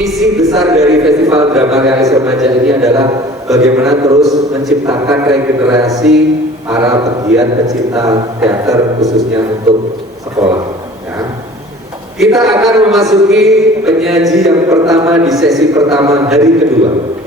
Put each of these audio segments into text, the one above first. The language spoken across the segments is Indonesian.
Misi besar dari Festival Drama Realis Remaja ini adalah bagaimana terus menciptakan regenerasi para pegiat pecinta teater khususnya untuk sekolah. Ya. Kita akan memasuki penyaji yang pertama di sesi pertama hari kedua.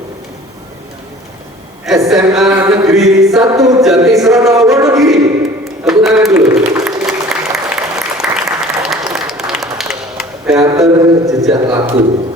SMA Negeri 1 Jatisrono Wonogiri. Tepuk tangan dulu. Teater Jejak Laku.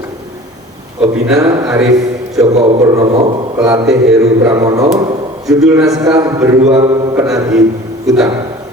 Pembina Arif Joko Purnomo, pelatih Heru Pramono, judul naskah Beruang Penagih Hutang.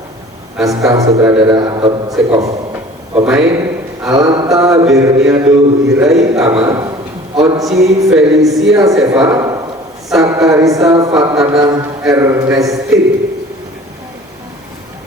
Naskah sutradara Anton Chekhov. Pemain Alanta Berniado Hiraitama, Oci Felicia Seva, Sakarisa Fatana Ernestin.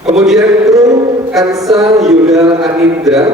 Kemudian kru Kansa Yuda Anindra,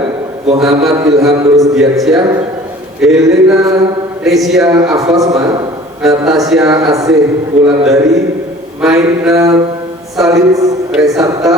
Muhammad Ilham Rusdiansyah, Helena Nesia Afosma, Natasha Asih Wulandari, Maina Salid Resapta,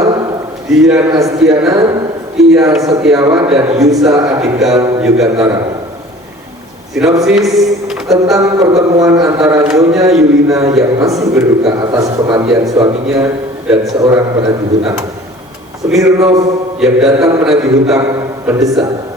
Dian Astiana, Tia Setiawan, dan Yusa Adika Yugantara. Sinopsis tentang pertemuan antara Nyonya Yulina yang masih berduka atas kematian suaminya dan seorang penagih hutang. Smirnov yang datang menagih hutang mendesak.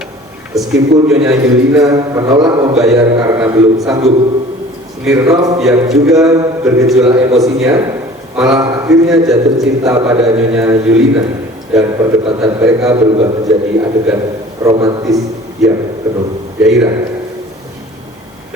Meskipun Nyonya Yulina menolak membayar karena belum sanggup, Smirnov yang juga bergejolak emosinya malah akhirnya jatuh cinta pada Nyonya Yulina, dan perdebatan mereka berubah menjadi adegan romantis yang penuh gairah.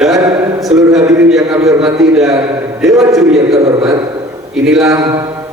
Dan seluruh hadirin yang kami hormati dan Dewan Juri yang terhormat, inilah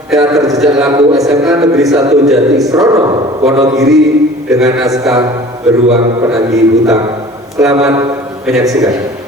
Teater Jejak Laku SMA Negeri 1 Jatisrono Wonogiri dengan naskah Beruang Penagih Hutang. Selamat menyaksikan.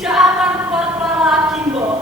Tidak akan keluar-keluar lagi, Mbok.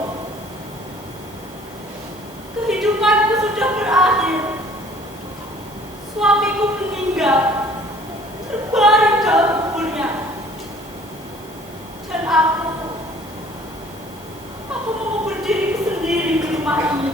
Dan aku mau berdiri sendiri di rumah ini.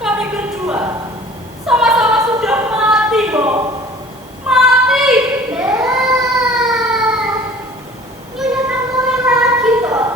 Kami berdua sama-sama sudah mati, Bo. Mati! Nyonya kan mulai lagi, toh.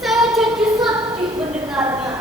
Saya jadi sedih mendengarnya.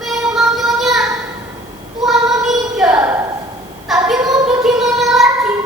Memang Nyonya, Tuhan meninggal. Tapi mau bagaimana lagi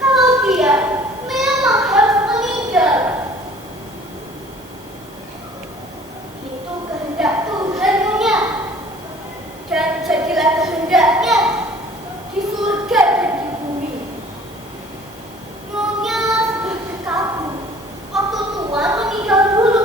kalau dia memang harus meninggal? Itu kehendak Tuhan, Nyonya. Dan jadilah kehendaknya di surga dan di bumi. Nyonya sudah berkabung waktu Tuhan meninggal dulu.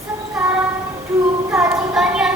Sekarang duka citanya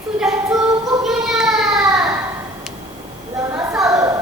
sudah cukup, Nyonya. Lah masa loh,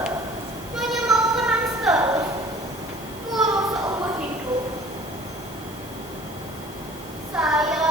Nyonya mau menangis terus, ngurung seumur hidup. Saya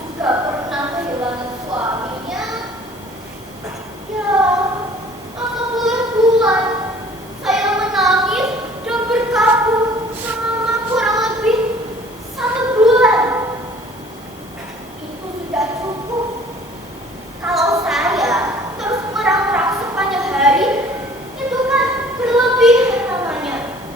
juga pernah kehilangan suaminya. Ya, masa boleh buat saya menangis dan berkabung selama kurang lebih 1 bulan. Itu sudah cukup. Kalau saya terus merang-rang sepanjang hari, itu kan berlebihan namanya.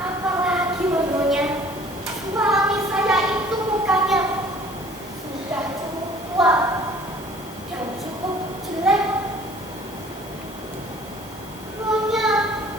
Apalagi menurutnya, suami saya itu mukanya sudah cukup tua dan cukup jelek. Nyonya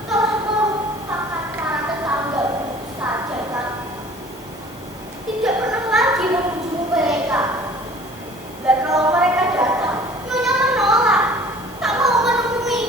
telah melupakan para tetangga begitu saja, kan? Tidak pernah lagi mengunjungi mereka. Dan kalau mereka datang, Nyonya menolak, tak mau menemui.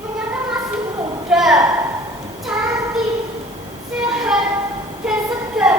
Nyonya kan masih muda, cantik, sehat, dan segar.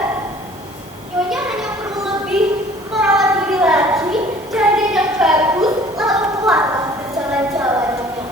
Nyonya hanya perlu lebih merawat diri lagi, dandan yang bagus, lalu keluarlah berjalan-jalan, Nyonya.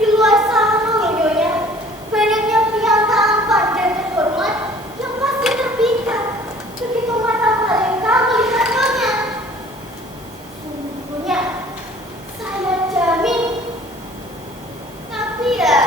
Di luar sana, Nyonya, banyaknya pria tampan dan terhormat yang pasti terpikat begitu mata mereka melihat Nyonya. Sungguhnya, saya jamin. Tapi ya,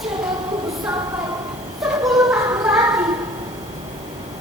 jangan tunggu sampai 10 tahun lagi.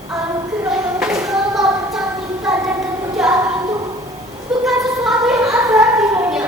Anugerah yang bernama kecantikan dan kemudaan itu bukan sesuatu yang abadi, Nyonya.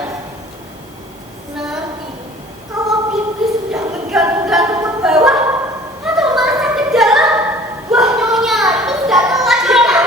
Nanti, kalau pipi sudah menggantung-gantung ke bawah atau merasa ke dalam, wah Nyonya, itu sudah telat, Nyonya.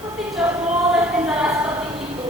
Kau tidak boleh bicara seperti itu.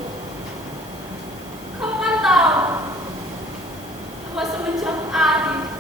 Kamu kan tahu bahwa semenjak Arif,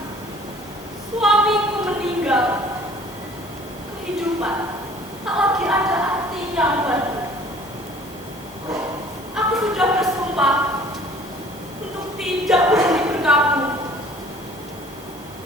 suamiku meninggal, kehidupan tak lagi ada artinya bagiku. Aku sudah bersumpah untuk tidak berhenti berkabung.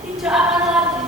Tidak akan lagi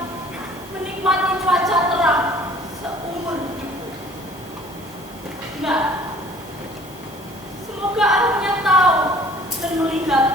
menikmati cuaca terang seumur hidupku. Nah, semoga akhirnya tahu dan melihat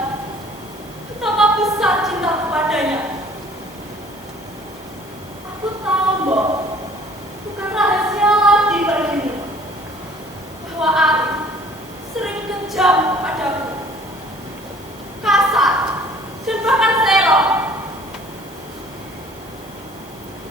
betapa besar cinta kepadanya. Aku tahu, Mbok, bukan rahasia lagi bagimu bahwa Arif sering kejam padaku, kasar, dan bahkan serong.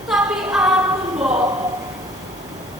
Tapi aku, Mbok,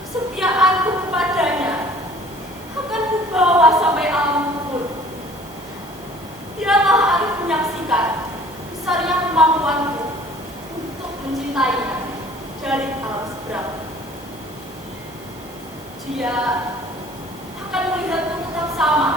kesetiaanku kepadanya akan kubawa sampai alam kubur. Biarlah Arif menyaksikan besarnya kemampuanku untuk mencintainya dari alam seberang. Dia akan melihatku tetap sama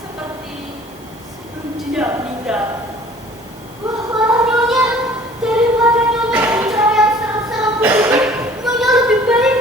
seperti sebelum dia meninggal. Wah, Nyonya, daripada Nyonya bicara yang serem-serem begini, Nyonya lebih baik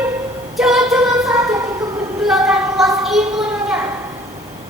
jalan-jalan saja di kebun belakang luas itu, Nyonya.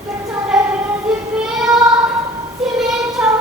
Bercanda dengan si Beo, si Mencong,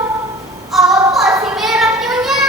apa si merah, Nyonya?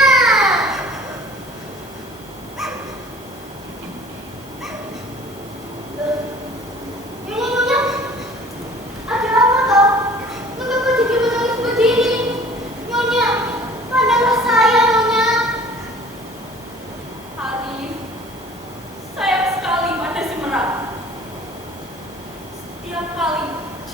Loh, Nyonya, ada apa toh? Mengapa jadi menangis begini,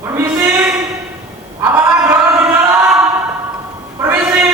Permisi, apakah ada orang di dalam? Permisi.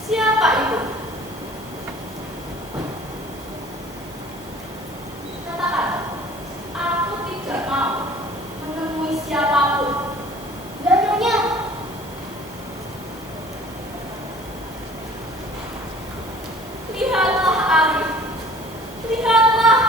Siapa itu? Katakan, aku tidak mau menemui siapapun. Dan Nyonya, Lihatlah Arif, lihatlah.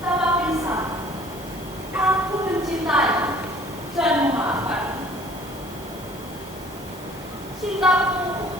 Tanpa bisa, aku mencintai dan memaafkan. Cintaku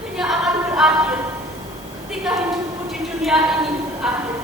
hanya akan berakhir ketika hidupku di dunia ini berakhir.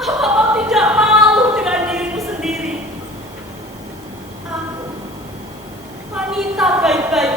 Apa kau tidak malu dengan dirimu sendiri? Aku, wanita baik-baik,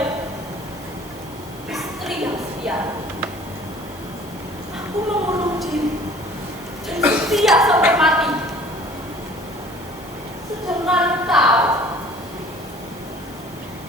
istri yang setia. Aku mengurung diri dan setia sampai mati. Sedangkan kau,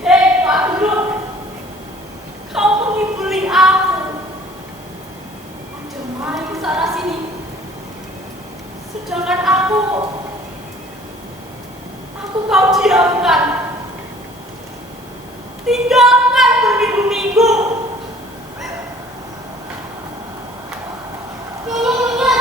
hei Pak Guru, kau mengibuli aku. Ada main sana sini. Sedangkan aku kau diamkan. Tinggalkan berminggu-minggu. Nyonya,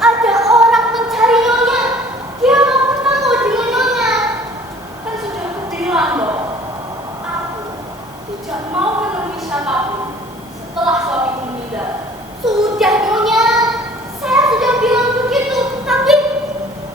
ada orang mencari Nyonya. Dia mau ketemu dengan Nyonya. Kan sudah aku bilang loh, aku tidak mau menemui siapapun setelah suamiku meninggal. Sudah Nyonya, saya sudah bilang begitu, tapi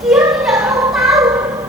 dia tidak mau tahu.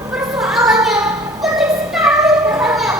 Persoalannya penting sekali katanya.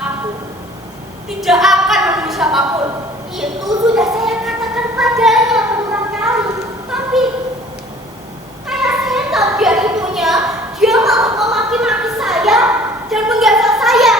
Aku tidak akan menemui siapapun. Itu sudah saya katakan padanya berulang kali, tapi kayak saya tahu dia itunya, dia malah memaki-maki saya dan menggasak saya.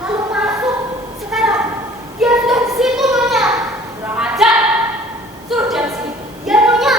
Lalu masuk, sekarang dia sudah di situ Nyonya. Kurang ajar. Suruh dia ke sini. Ya Nyonya.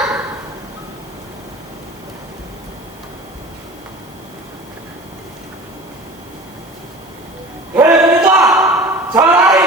Hei, kita! Jangan lari!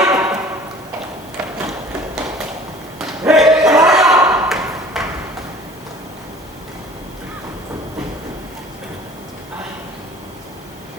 Hei, jangan lari!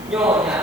Nyonya,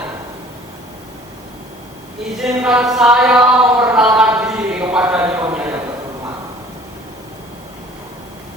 izinkan saya memperkenalkan diri kepada Nyonya yang terhormat.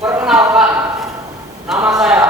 Perkenalkan, nama saya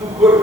Gugur.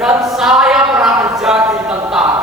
Dan saya pernah menjadi tentara.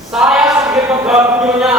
Saya sebagai penggabung Nyonya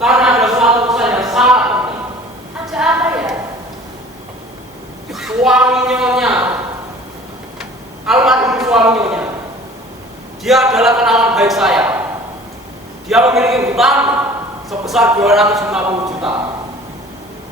karena ada suatu urusan yang sangat penting. Ada apa ya? Suami Nyonya, almarhum suami Nyonya, dia adalah kenalan baik saya. Dia memiliki hutang sebesar 250 juta.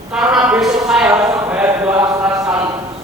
Karena besok saya harus membayar 2 asuransi sekaligus.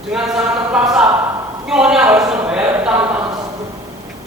Dengan sangat terpaksa, Nyonya harus membayar hutang-hutang tersebut.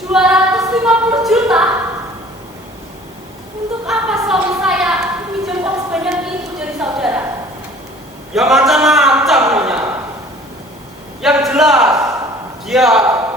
250 juta? Untuk apa suami saya meminjam uang sebanyak itu dari saudara? Ya macam-macam Nyonya. Yang jelas, dia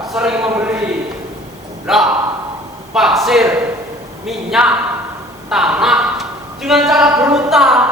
sering memberi gula, pasir, minyak, tanah dengan cara berhutang.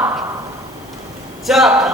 Jadi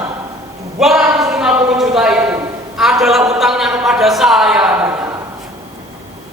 250 juta itu adalah hutangnya kepada saya Nyonya.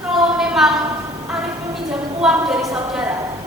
Kalau memang Arif meminjam uang dari saudara,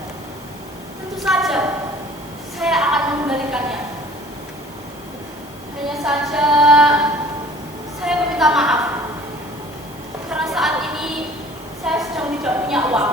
tentu saja saya akan mengembalikannya. Hanya saja saya meminta maaf karena saat ini saya sedang tidak punya uang.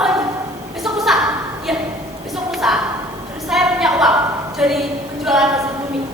Oh iya, besok lusa, ya besok lusa, terus saya punya uang dari penjualan hasil bumi.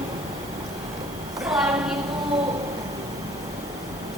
Selain itu,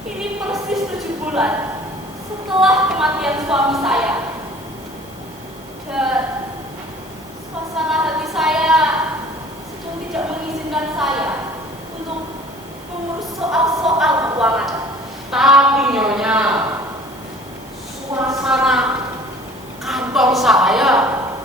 ini persis 7 bulan setelah kematian suami saya. Dan suasana hati saya sedang tidak mengizinkan saya untuk mengurus soal-soal keuangan. Tapi Nyonya, suasana kantong saya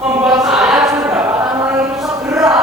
membuat saya sudah dapat orang itu segera.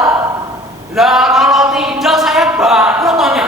Lah kalau tidak saya bangkrut Nyonya.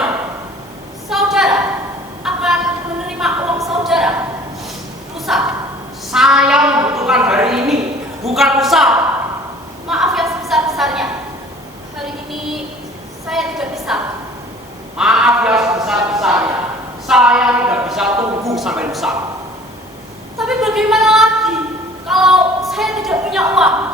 Saudara akan menerima uang saudara lusa. Saya membutuhkan hari ini, bukan lusa. Maaf yang sebesar-besarnya.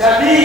Jadi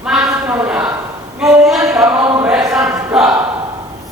maksudnya nyonya tidak mau membayar sekarang juga.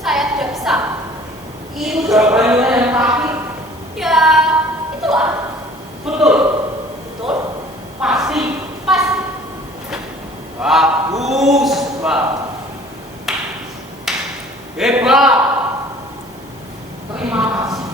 Saya tidak bisa. Itu jawabannya yang terakhir. Ya, itulah. Betul. Betul. Pasti. Pasti. Bagus, Mbak. Hebat. Terima kasih.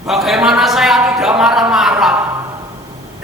Bagaimana saya tidak marah-marah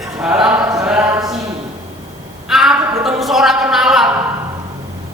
dalam perjalanan sini? Aku bertemu seorang kenalan.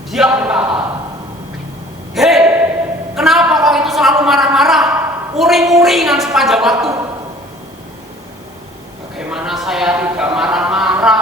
Dia berkata, "Hei, kenapa kau itu selalu marah-marah, uring-uringan sepanjang waktu?" Bagaimana saya tidak marah-marah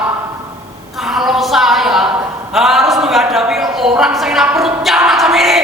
kalau saya harus menghadapi orang saya perutnya macam ini?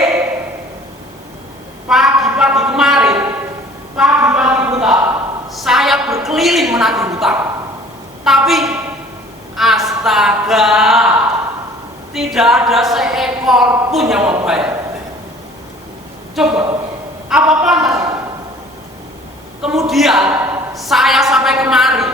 Pagi-pagi kemarin, pagi-pagi buta, saya berkeliling menagih hutang. Tapi, astaga, tidak ada seekor pun yang mau bayar. Coba, apa pantas? Kemudian, saya sampai kemari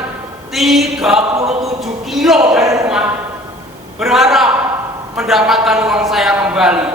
37 kilo dari rumah, berharap mendapatkan uang saya kembali.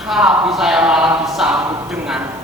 Tapi saya malah disambut dengan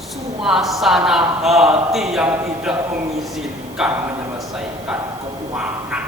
suasana hati yang tidak mengizinkan menyelesaikan keuangan.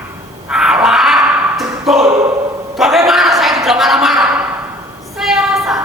Alah, betul. Bagaimana saya tidak marah-marah? Saya rasa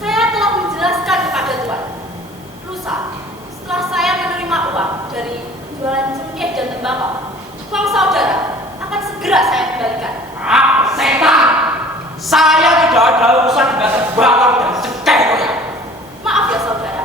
saya telah menjelaskan kepada Tuan. Lusa, setelah saya menerima uang dari penjualan cengkeh dan tembakau, uang saudara akan segera saya kembalikan. Ah, setan! Saya tidak ada urusan dengan tembakau dan cengkeh ya. Maaf ya saudara,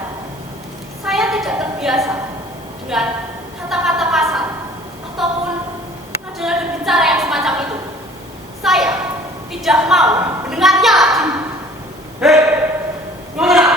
saya tidak terbiasa dengan kata-kata kasar ataupun nada-nada bicara yang semacam itu. Saya tidak mau mendengarnya lagi. Hei, Nyonya!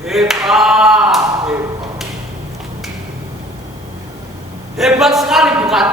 Hebat, hebat. Hebat sekali bukan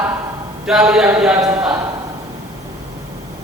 dalih yang diajukan.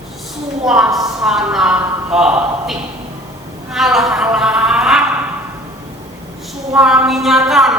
Suasana hati. Alah-alah. Suaminya kan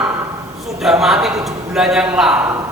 sudah mati 7 bulan yang lalu.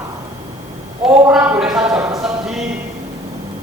Orang boleh saja bersedih,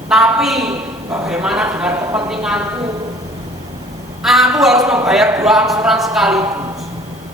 tapi bagaimana dengan kepentinganku? Aku harus membayar 2 angsuran sekaligus,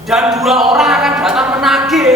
dan 2 orang akan datang menagih.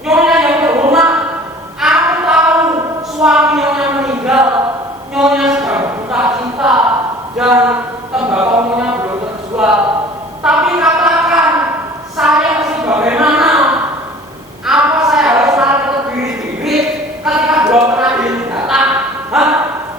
Nyonya yang terhormat, aku tahu suami Nyonya meninggal, Nyonya sedang berduka cita, dan tembakau Nyonya belum terjual. Tapi katakan, saya mesti bagaimana? Apa saya harus malah berdiri-diri ketika 2 penagih datang? Hah?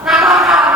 Katakan.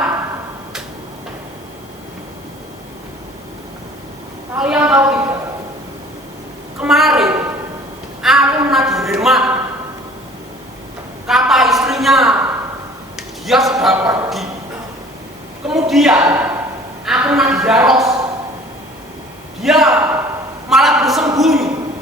Kalian tahu tidak? Kemarin aku menagih Herman. Kata istrinya, dia sudah pergi. Kemudian aku menagih Daros. Dia malah bersembunyi.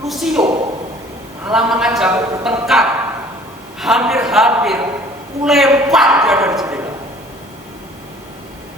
Lucio malah mengajakku bertengkar. Hampir-hampir kulempar dia dari jendela.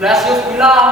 Blasius bilang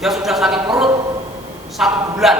dia sudah sakit perut 1 bulan.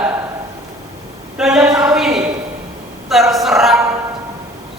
Dan yang satu ini terserang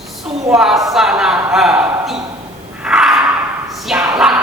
suasana hati. Ah, sialan.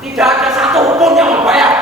Tidak ada satupun yang membayar.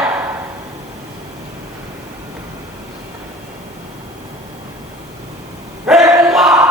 Hei, Tuan!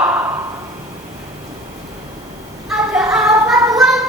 Ada apa, Tuan?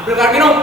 Ambilkan minum.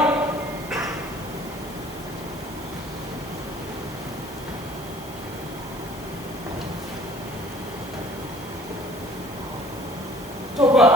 Coba,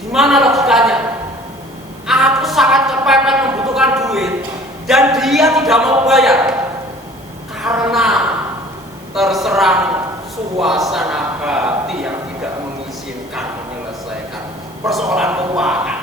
di mana logikanya? Aku sangat kepepet membutuhkan duit dan dia tidak mau bayar karena terserang suasana hati yang tidak mengizinkan menyelesaikan persoalan keuangan.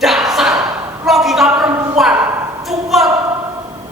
Dasar logika perempuan, cukup.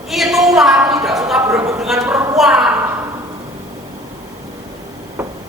Itulah aku tidak suka berebut dengan perempuan.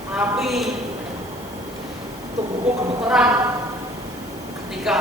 Tapi tubuhku gemeteran ketika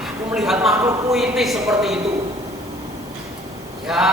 aku melihat makhluk puitis seperti itu. Ya,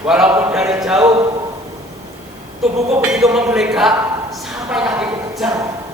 walaupun dari jauh, tubuhku begitu menggelegar sampai kakiku kejang.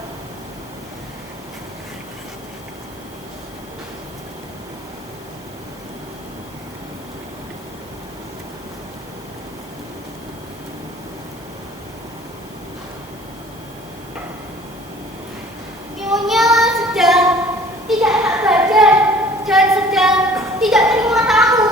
Nyonya sedang tidak enak badan dan sedang tidak terima tamu.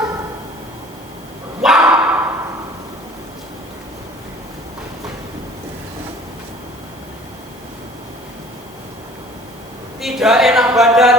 Wah! Tidak enak badan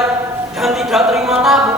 dan tidak terima tamu.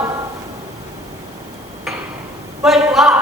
Baiklah,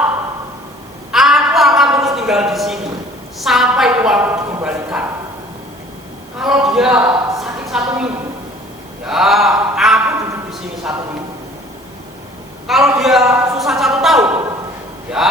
aku akan terus tinggal di sini sampai uangku dikembalikan. Kalau dia sakit 1 minggu, ya aku duduk di sini 1 minggu. Kalau dia susah 1 tahun, ya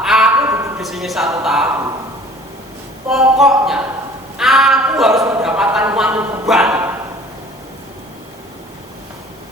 aku duduk di sini 1 tahun. Pokoknya aku harus mendapatkan uangku kembali.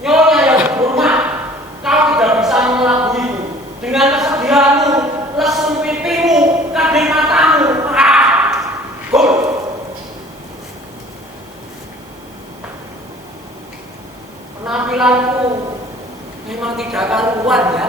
Nyonya yang hormat, kau tidak bisa mengelabuiku dengan kesediaanmu, lesung pipimu, kadang matamu. Gol. Penampilanku memang tidak karuan ya.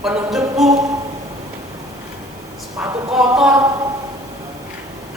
Penuh debu, sepatu kotor,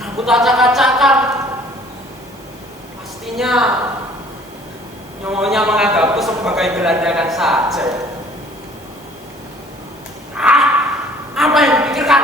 rambut acak-acakan. Pastinya nyonya menganggapku sebagai gelandangan saja. Apa yang dipikirkan?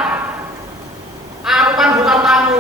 Aku kan bukan tamu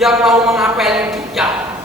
yang mau mengapeli dia.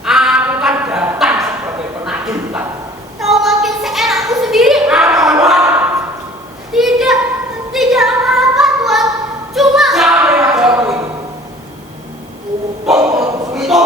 Aku kan datang sebagai penagihan. Kau makin seenakku sendiri. Apa? Tidak apa-apa, Tuan. Cuma Siapa yang ngajarmu ini? Tutup itu.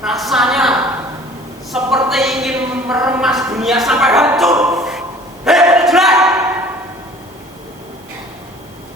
Rasanya seperti ingin meremas dunia sampai hancur. Hei, jelek!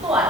Tuan,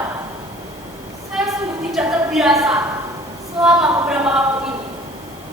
saya sungguh tidak terbiasa selama beberapa waktu ini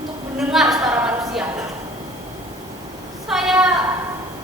untuk mendengar suara manusia. Saya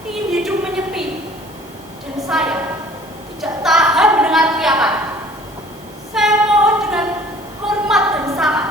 ingin hidup menyepi dan saya tidak tahan mendengar teriakan. Saya mohon dengan hormat dan sangat,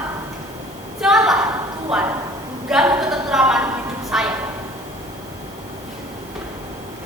janganlah Tuan mengganggu ketenteraman hidup saya.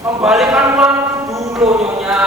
Kembalikan uangku dulu, Nyonya.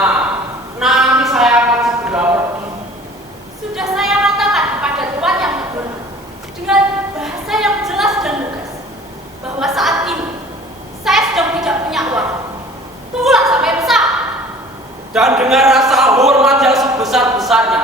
Nanti saya akan segera pergi. Sudah saya katakan kepada Tuan yang terhormat dengan bahasa yang jelas dan lugas bahwa saat ini saya sedang tidak punya uang. Tunggulah sampai besar. Dan dengan rasa hormat yang sebesar-besarnya,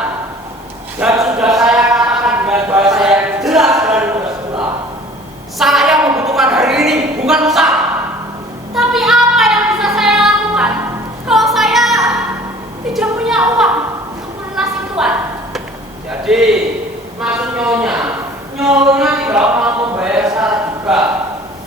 dan sudah saya katakan dengan bahasa yang jelas dan lugas pula, saya membutuhkan hari ini, bukan lusa. Tapi apa yang bisa saya lakukan kalau saya tidak punya uang untuk melunasi Tuan? Jadi, maksud Nyonya tidak mau membayar secara juga.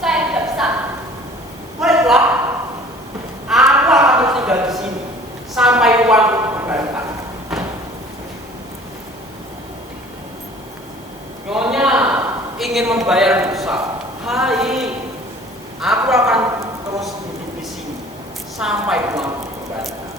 Saya tidak bisa. Baiklah, aku akan terus tinggal di sini sampai uangku dikembalikan. Nyonya ingin membayar lusa. Hai, aku akan terus duduk di sini sampai uangku dikembalikan.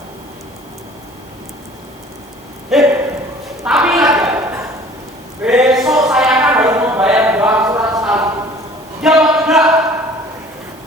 Tapi ingat ya, besok saya akan harus membayar 2 surat sekali. Ya tidak.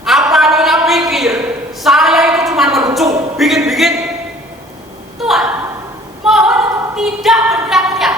Apa Nyonya pikir saya itu cuma melucu, bikin-bikin? Tuan, mohon untuk tidak berteriak-teriak.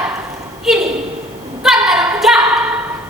Ini bukan kandang kuda.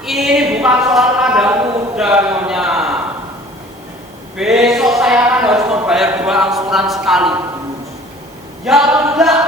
Ini bukan soal kandang kuda, Nyonya. Besok saya akan harus membayar 2 angsuran sekaligus. Ya tidak.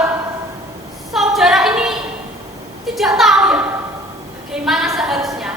Saudara ini tidak tahu ya bagaimana seharusnya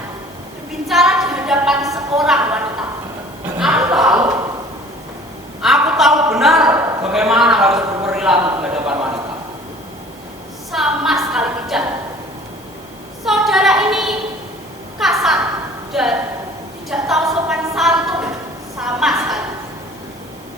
berbicara di hadapan seorang wanita. Aku tahu. Aku tahu benar bagaimana harus berperilaku di hadapan wanita. Sama sekali tidak. Saudara ini kasar dan tidak tahu sopan santun sama sekali.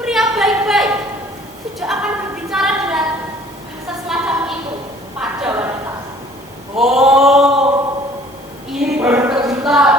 Pria baik-baik tidak akan berbicara dengan bahasa semacam itu pada wanita. Oh, ini baru kejutan.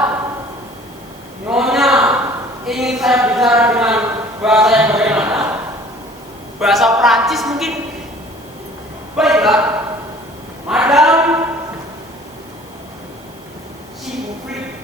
saya bicara dengan bahasa yang bagaimana? Bahasa Prancis mungkin? Baiklah, Madame Sibufri.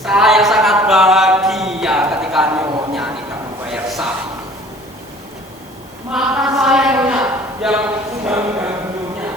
Saya sangat bahagia ketika nyonya tidak membayar saya. Maka saya nyonya yang sudah mengganggunya.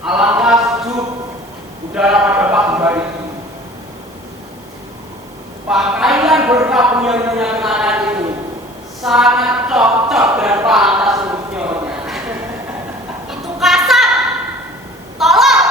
Alangkah sejuk udara pada pagi hari itu. Pakaian berkabung yang nyonya kenakan itu sangat cocok dan pantas untuk nyonya. Itu kasar. Tolong.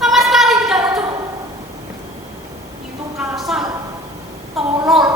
Sama sekali tidak lucu. Itu kasar, tolol,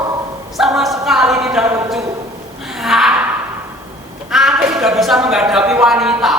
sama sekali tidak lucu. Aku tidak bisa menghadapi wanita.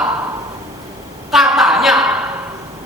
Katanya,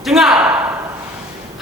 dengar,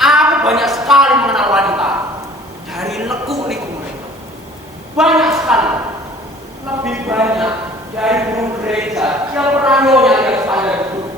aku banyak sekali mengenal wanita dari lekuk-liku mereka. Banyak sekali, lebih banyak dari burung gereja yang pernah nyonya yang sepanjang hidup.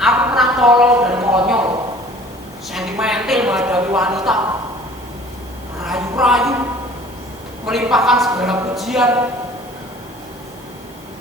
Aku pernah tolol dan konyol, sentimental menghadapi wanita, rayu-rayu, melimpahkan segala pujian.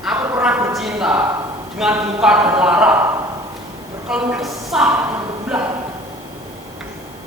Aku pernah bercinta dengan duka dan lara, berkeluh kesah dan berbelah.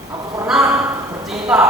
Aku pernah bercinta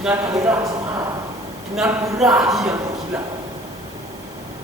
dengan gairah semangat, dengan birahi yang menggila.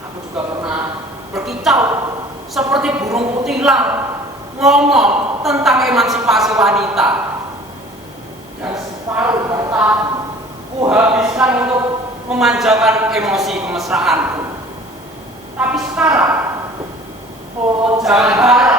Aku juga pernah berkicau seperti burung kutilang, ngomong tentang emansipasi wanita. Dan separuh harta ku habiskan untuk memanjakan emosi kemesraanku. Tapi sekarang, oh jangan harap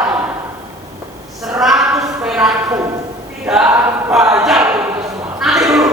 100 perakku tidak akan bayar untuk itu semua. Nanti dulu.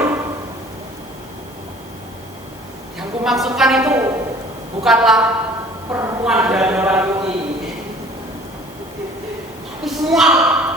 Yang ku maksudkan itu bukanlah perempuan dandanan putih, tapi semua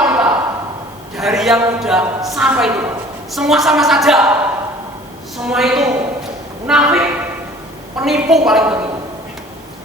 wanita, dari yang muda sampai tua, semua sama saja. Semua itu munafik, penipu paling penting.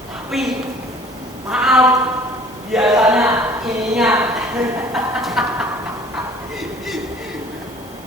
Tapi maaf, biasanya ininya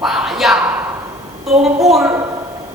payah, tumpul,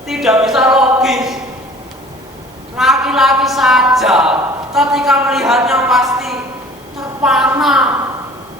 tidak bisa logis. Laki-laki saja ketika melihatnya pasti terpana,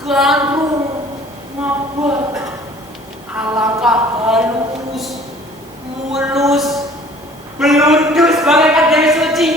gandrung, mabuk. Alangkah halus, mulus, belundus bagaikan dewi suci.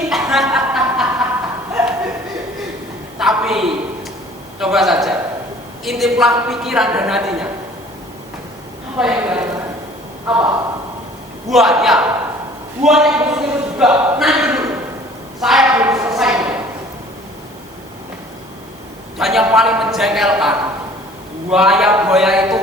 Tapi coba saja intiplah pikiran dan hatinya. Apa yang dilakukan? Apa? Buaya itu juga. Nanti dulu, saya belum selesai. Dan yang paling menjengkelkan, buaya itu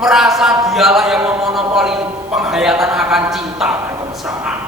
merasa dialah yang memonopoli penghayatan akan cinta dan kemesraan.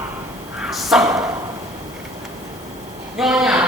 Asem. Nyonya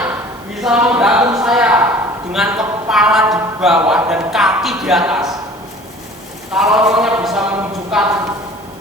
bisa menggantung saya dengan kepala di bawah dan kaki di atas. Kalau nyonya bisa menunjukkan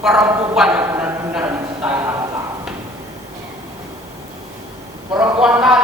perempuan yang benar-benar mencintai laki-laki. Perempuan kan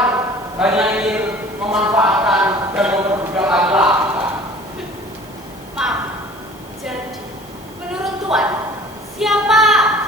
hanya ingin memanfaatkan dan memperbudak laki-laki kan. Maaf. Jadi, menurut Tuan, siapa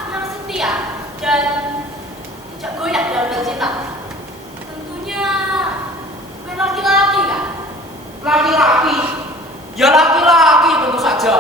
yang setia dan tidak goyah dalam bercinta? Tentunya bukan laki-laki kan? Laki-laki? Ya laki-laki tentu saja.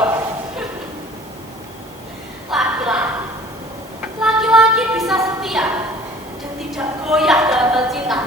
Laki-laki bisa setia dan tidak goyah dalam bercinta.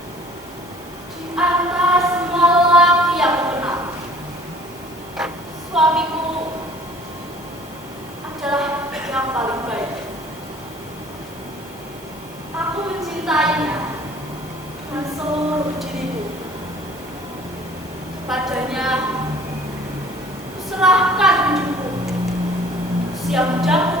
usia mudaku,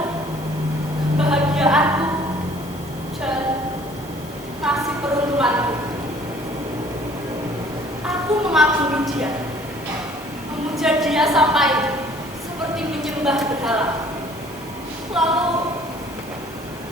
kebahagiaanku, dan nasib peruntunganku. Aku mengagumi dia, memuja dia sampai seperti menyembah berhala. Lalu,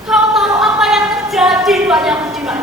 kau tahu apa yang terjadi banyak budiman?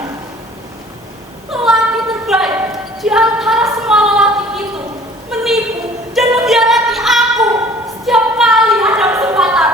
Lelaki terbaik di antara semua lelaki itu menipu dan mengkhianati aku setiap kali ada kesempatan.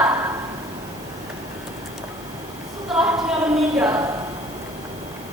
Setelah dia meninggal,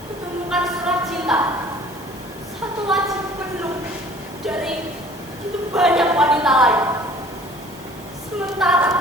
kutemukan surat cinta, satu laci penuh dari begitu banyak wanita lain. Sementara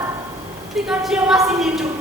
ketika dia masih hidup,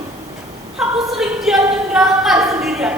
aku sering dia tinggalkan sendirian.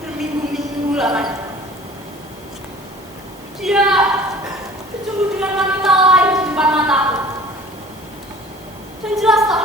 Berminggu-minggu lamanya. Dia berjumpa dengan wanita lain di depan mataku. Dan jelaslah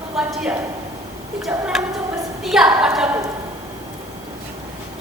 bahwa dia tidak pernah mencoba setia padaku.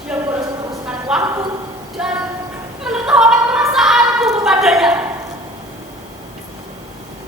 Dia terus-teruskan waktu dan menertawakan perasaanku kepadanya.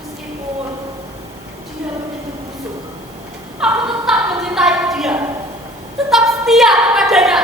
Meskipun dia begitu busuk, aku tetap mencintai dia, tetap setia kepadanya.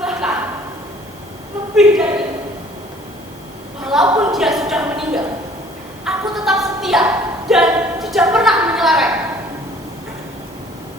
Bahkan lebih dari itu, walaupun dia sudah meninggal, aku tetap setia dan tidak pernah menyeleweng.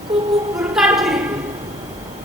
Kukuburkan diriku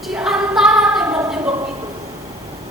di antara tembok-tembok itu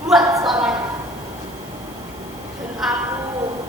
buat selamanya. Dan aku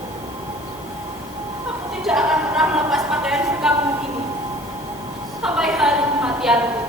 tidak akan pernah melepas pakaian berkabung ini sampai hari kematianku.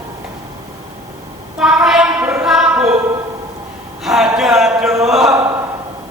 Pakaian berkabung? Aduh,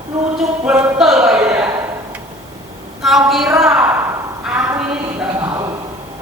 lucu betul kayaknya. Kau kira aku ini tidak tahu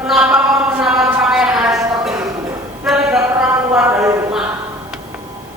kenapa kau mengenakan pakaian aneh seperti itu dan tidak pernah keluar dari rumah?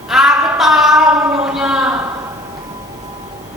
Aku tahu nyonya.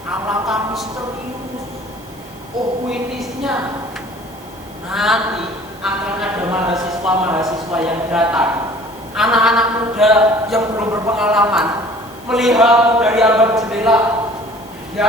Alangkah misterius, puitisnya. Nanti akan ada mahasiswa-mahasiswa yang datang, anak-anak muda yang belum berpengalaman, melihatmu dari ambang jendela. Ya,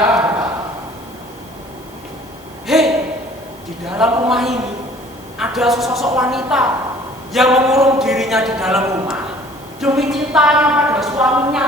hei, di dalam rumah ini ada sosok wanita yang mengurung dirinya di dalam rumah demi cintanya pada suaminya.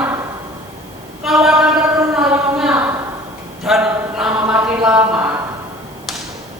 Kau akan terkenalnya, dan lama makin lama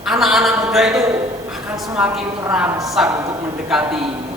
anak-anak muda itu akan semakin terangsang untuk mendekatimu.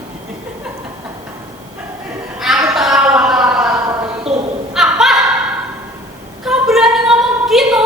Aku tahu hal-hal seperti itu. Apa? Kau berani ngomong gitu?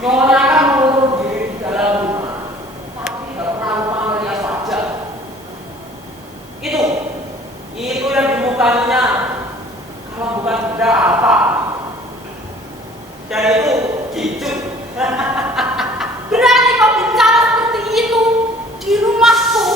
Nyonya kan mengurung diri di dalam rumah, tapi tidak pernah lupa melihat wajah. Itu yang dimukanya. Kalau bukan benda apa? Dan itu gijuk. Berani kau bicara seperti itu di rumahku?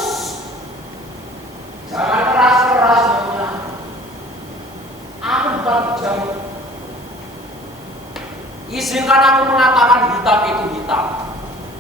Jangan keras-keras, Nyonya. Aku bukan bujang. Izinkan aku mengatakan hitam itu hitam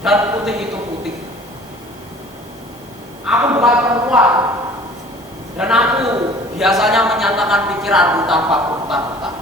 dan putih itu putih. Aku bukan perempuan, dan aku biasanya menyatakan pikiranku tanpa putar-putar.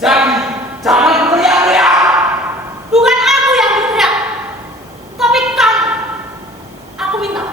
Jadi jangan teriak-teriak. Bukan aku yang berteriak, tapi kamu. Aku minta,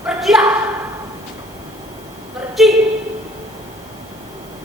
pergilah. Pergi.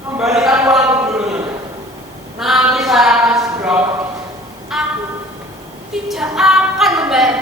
Kembalikan uangku dulu, Nyonya. Nanti saya akan segera. Aku tidak akan membayar.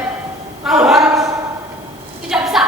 Kau harus. Tidak bisa.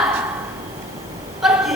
Pergi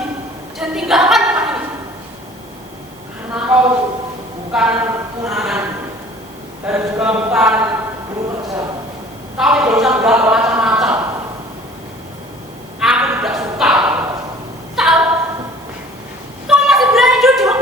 dan tinggalkan rumah ini. Karena kau bukan tunangan dan juga bukan guru kerja. Kau tidak usah berlaku macam-macam. Aku tidak suka. Kau masih berani duduk?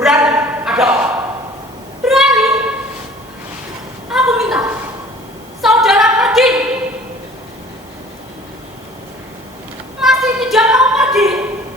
Berani? Ada apa? Berani? Aku minta saudara pergi. Masih tidak mau pergi?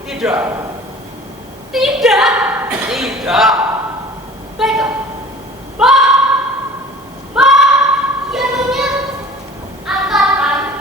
Tidak. Tidak. Tidak. Baiklah. Mbak! Ya, Nyonya. Antarkan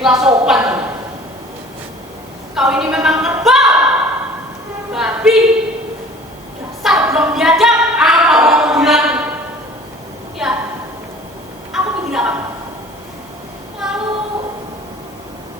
sedikitlah sopan. Kau ini memang kerbau. Babi. Dasar belum diajak. Apa kamu bilang? Ya, aku menghina kamu. Lalu,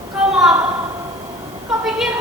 kau mau apa? Kau pikir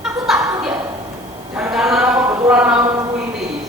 aku takut ya? Dan karena kau kebetulan mau puitis,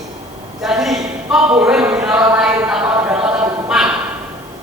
jadi kau boleh menghina orang lain tanpa mendapatkan hukuman.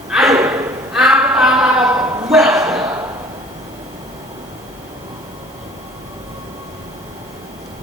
Ayo, aku tantang kau berdua saja.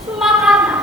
Cuma karena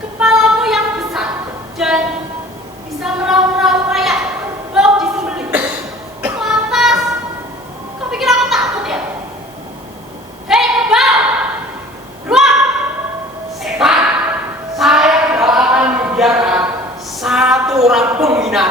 kepalamu yang besar dan bisa meraung-raung kayak kerbau disembelih. Lantas, kau pikir aku takut ya? Hei kerbau, beruang! Setan, saya tidak akan membiarkan satu orang pun menghina.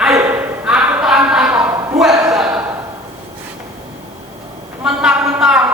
Ayo, aku tantang kau berdua saja. Mentang-mentang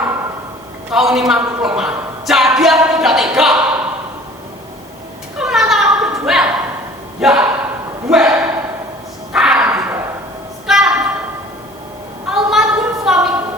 kau ini makhluk lemah, jadi aku tidak tega. Kau menantang aku berduel? Ya, duel. Sekarang juga. Sekarang, almarhum suamiku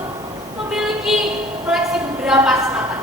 memiliki koleksi beberapa senjata.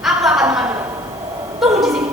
Aku akan mengambil. Tunggu di sini.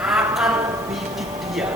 Akan bidik dia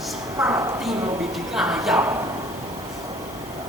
seperti membidik ayam.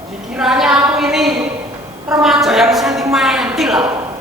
Dikiranya aku ini remaja yang sentimental.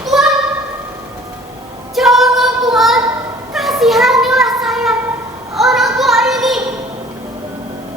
Tuan, jangan Tuan, kasihanilah saya, orang tua ini.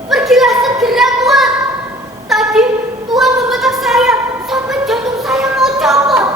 Pergilah segera Tuan. Tadi Tuan memecah saya sampai jantung saya mau copot.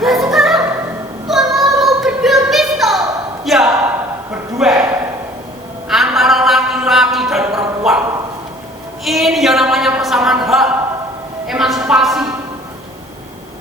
Dan sekarang Tuan malah mau berduel pistol. Ya, berdua antara laki-laki dan perempuan. Ini yang namanya persamaan hak, emansipasi.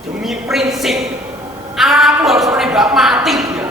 Demi prinsip, aku harus menembak mati dia.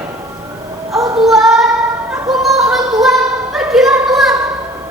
Oh Tuan, aku mohon Tuan, pergilah Tuan.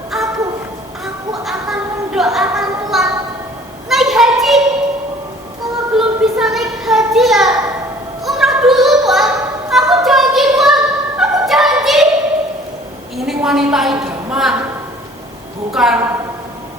Aku akan mendoakan Tuan naik haji. Kalau belum bisa naik haji ya, umrah dulu Tuan. Aku janji Tuan, aku janji. Ini wanita idaman, bukan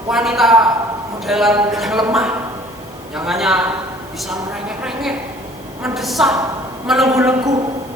wanita modelan yang lemah, yang hanya bisa merengek-rengek, mendesak, melenggu-lenggu.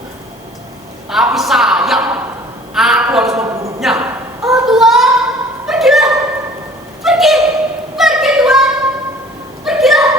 Tapi sayang, aku harus membunuhnya. Oh Tuan, pergilah, pergi Tuan, pergilah.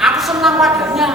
Aku senang padanya.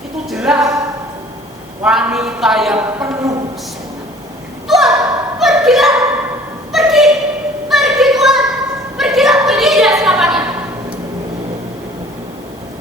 Itu jelas wanita yang penuh pesona. Tuan, pergilah, pergi Tuan, pergilah, Ini pergi. dia senapannya.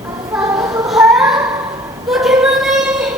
Astaga Tuhan, bagaimana ini?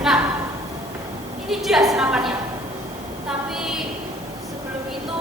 Nah, ini dia senapannya. Tapi sebelum itu,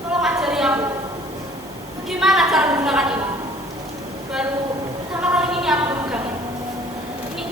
tolong ajari aku bagaimana cara menggunakan ini. Baru pertama kali ini aku memegangnya. Ini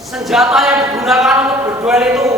Senjata yang digunakan untuk berduel itu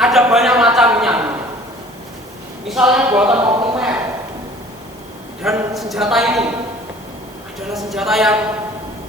ada banyak macamnya. Misalnya buatan Optimer. Dan senjata ini adalah senjata yang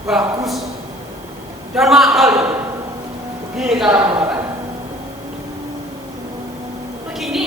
bagus dan mahal. Begini cara menggunakannya. begini,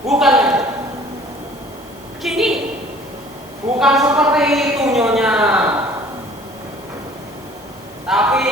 Bukan, begini. bukan seperti itu Nyonya. Tapi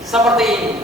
seperti ini.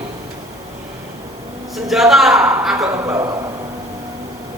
Senjata agak ke bawah,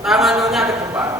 tangan Nyonya ke depan,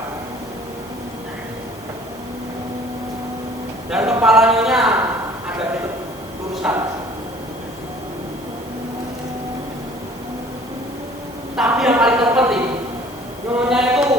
dan kepala Nyonya agak luruskan. Tapi yang paling terpenting, Nyonya itu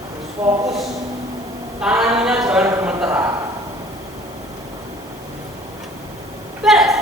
harus fokus, tangan Nyonya jangan gemeteran. Beres.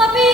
Tapi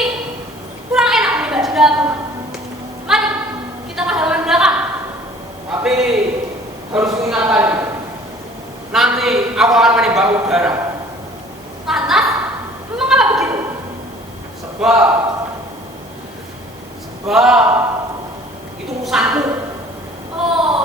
kurang enak menembak di dalam rumah. Mari, kita ke halaman belakang. Tapi harus ingatkan, nanti aku akan menembak udara. Lantas, memang apa begitu? Sebab itu urusanku. Oh,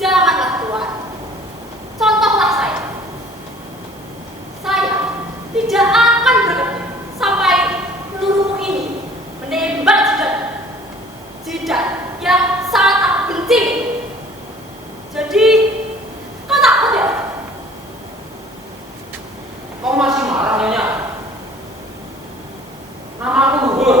Jujur,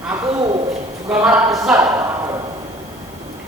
aku juga marah besar.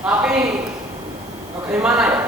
Tapi bagaimana ya?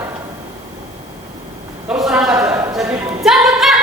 Terus terang saja, jadi Jangan dekat!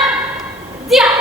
Diam!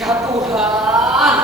ya Tuhan,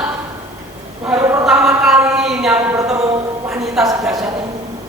baru pertama kali ini aku bertemu wanita sedahsyat ini.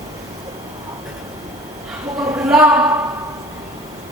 Aku tenggelam.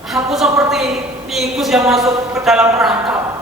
Aku seperti tikus yang masuk ke dalam perangkap.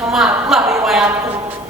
Tamatlah riwayatku.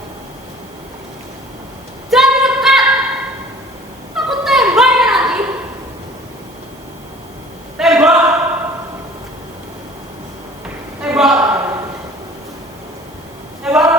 Jangan dekat! Aku tembak ya nanti. Tembak! Tembak! Tembak!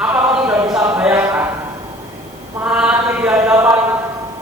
Apa kau tidak bisa bayangkan mati di hadapan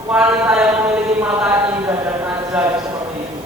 wanita yang memiliki mata indah dan ajaib seperti itu?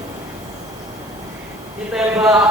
Ditembak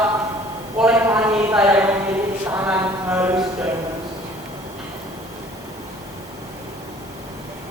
oleh wanita yang memiliki tangan halus dan halus.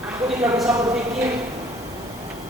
Aku tidak bisa berpikir.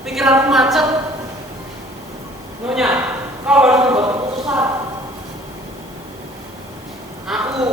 Pikiranku macet. Nyonya, kau harus membuat keputusan. Aku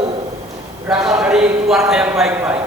berasal dari keluarga yang baik-baik.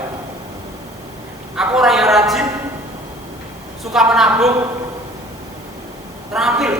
Aku orang yang rajin, suka menabung, terampil,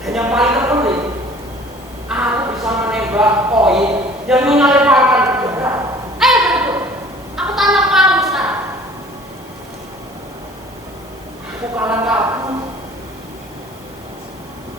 dan yang paling terpenting, aku bisa menembak koin yang menyalemparkan udara. Ayo bantu. Aku tantang kamu sekarang. Aku kalah kaku.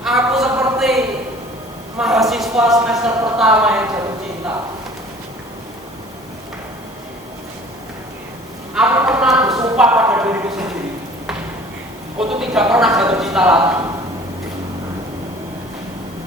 Aku seperti mahasiswa semester pertama yang jatuh cinta. Aku pernah bersumpah pada diriku sendiri untuk tidak pernah jatuh cinta lagi.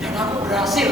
Dan aku berhasil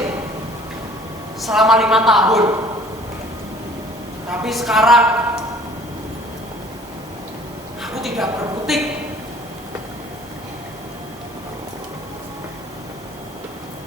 selama 5 tahun. Tapi sekarang aku tidak berkutik.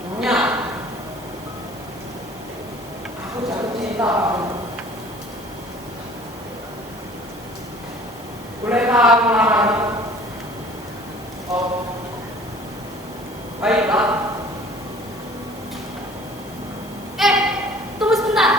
Nyonya, aku jatuh cinta padamu. Bolehkah aku melamar? Oh, baiklah. Tunggu sebentar.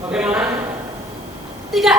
Bagaimana? Tidak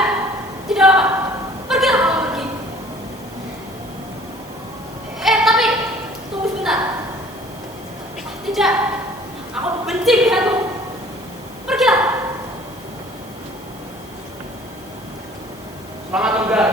apa. Pergilah kamu pergi. Tapi tunggu sebentar. Tidak, aku benci melihatmu. Pergilah. Selamat tinggal.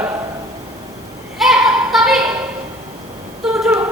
Tapi tunggu dulu.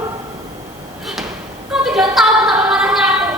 Kau tidak tahu betapa marahnya aku.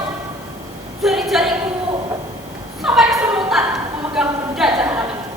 Jari-jariku sampai kesemutan memegang benda jahanam ini.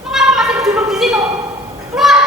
Mengapa masih duduk di situ? Keluar!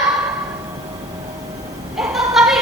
Tapi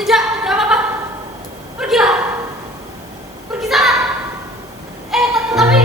tidak apa-apa. Pergilah. Pergi sana. Tapi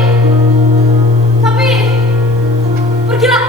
pergilah.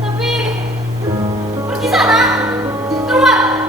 Tapi pergi sana. Keluar.